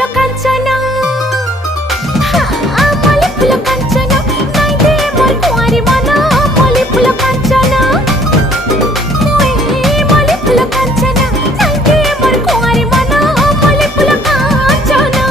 फुल कांचना मल्ली फुल कांचना नाई दे मोर कुंवारी मन मल्ली फुल कांचना मल्ली फुल कांचना नाई दे मोर कुंवारी मन मल्ली फुल कांचना।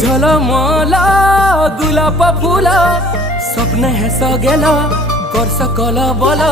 झलमला गुलाब फुला स्वप्न हे सगेला कर सकल बला